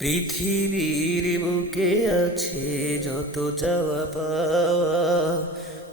পৃথিবীর বুকে আছে যত চাওয়া পাওয়া,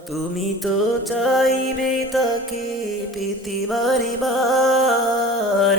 তুমি তো চাইবে তাকে পেতে বারে বার।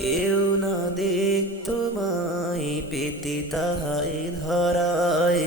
কেউ না দেখ তোমায় পেতে তাহাই ধরায়,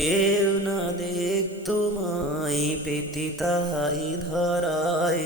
কেউ না দেখ তোমায় পেতে তাহাই ধরায়।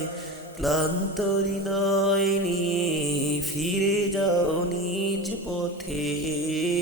ক্লান্ত হৃদয় নিয়ে ফিরে যাও নিজ পথে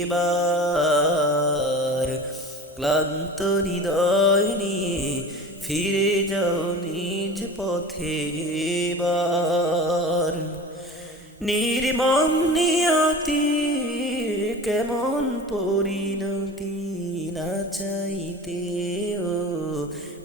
এবার। ক্লান্ত হৃদয় নিয়ে ফিরে যাও নিজ পথে এবার। নির্মম নিয়তি কেমন পরিণতি, না চাইতেও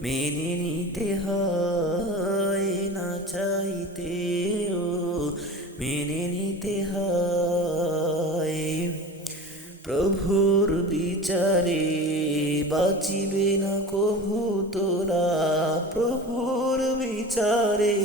মেনে নিতে হয়, না চাইতেও মেনে নিতে হয়। প্রভুর বিচারে বাঁচিবে না কভু তোরা, প্রভুর বিচারে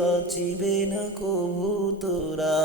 বাঁচিবে না কভু তোরা।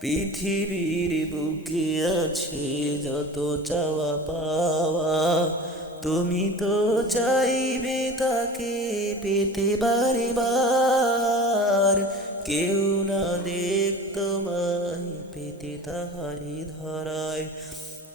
পৃথিবীর বুকে আছে যত চাওয়া পাওয়া, তুমি তো চাইবে তাকে পেতে বারে বার। কেউ না দেখ তোমায় পেতে তাহারি ধরায়,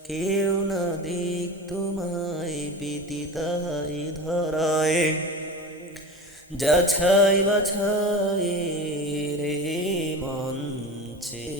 কেউ না দেখ তোমায় পেতে তাহারি ধরায়। যাছাই বাছাই রে মঞ্চে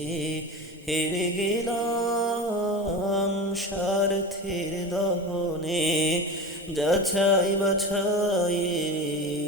হেরে গেলাম স্বার্থের দহনে। যাছাই বাছাই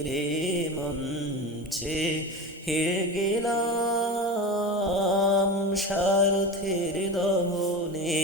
রে মঞ্চে হেরে গেলাম স্বার্থের দহনে।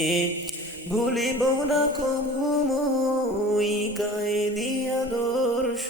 ভুলিব না কভু মই কায়েদি আদর্শ,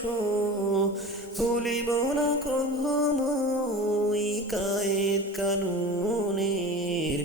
ভুলিব না কভু মই কায়েদ কানুনের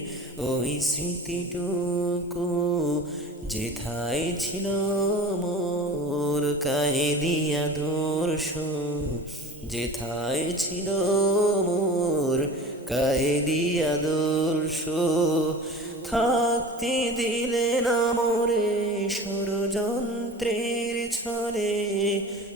ওই স্মৃতিটুকু, যেথায় ছিল মোর কায়েদি আদর্শ, যেথায় ছিল মোর কায়েদি আদর্শ। থাকতে দিলে না মোরে ষড়যন্ত্রের ছলে,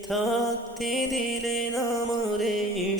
থাকতে দিলে না মোরে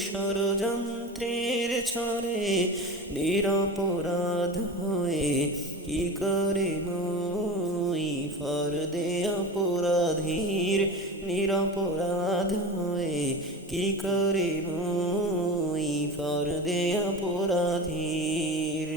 ষড়যন্ত্রের ছলে। নিরপরাধ হয়ে কি করে মই ফরদে অপরাধীর, নিরপরাধ হয়ে কি করে মই ফরদে অপরাধীর।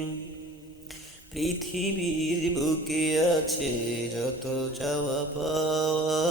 পৃথিবীর বুকে আছে যত চাওয়া পাওয়া,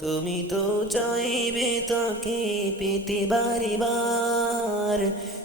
তুমি তো চাইবে তাকে পেতে বারে বার।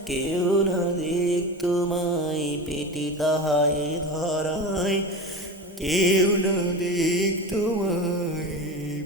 কেউ না দেখ তোমায় পেতে তাহাই ধরায়, কেউ না দেখ তোমায়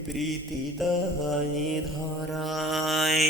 প্রীতি তাহাই ধরায়।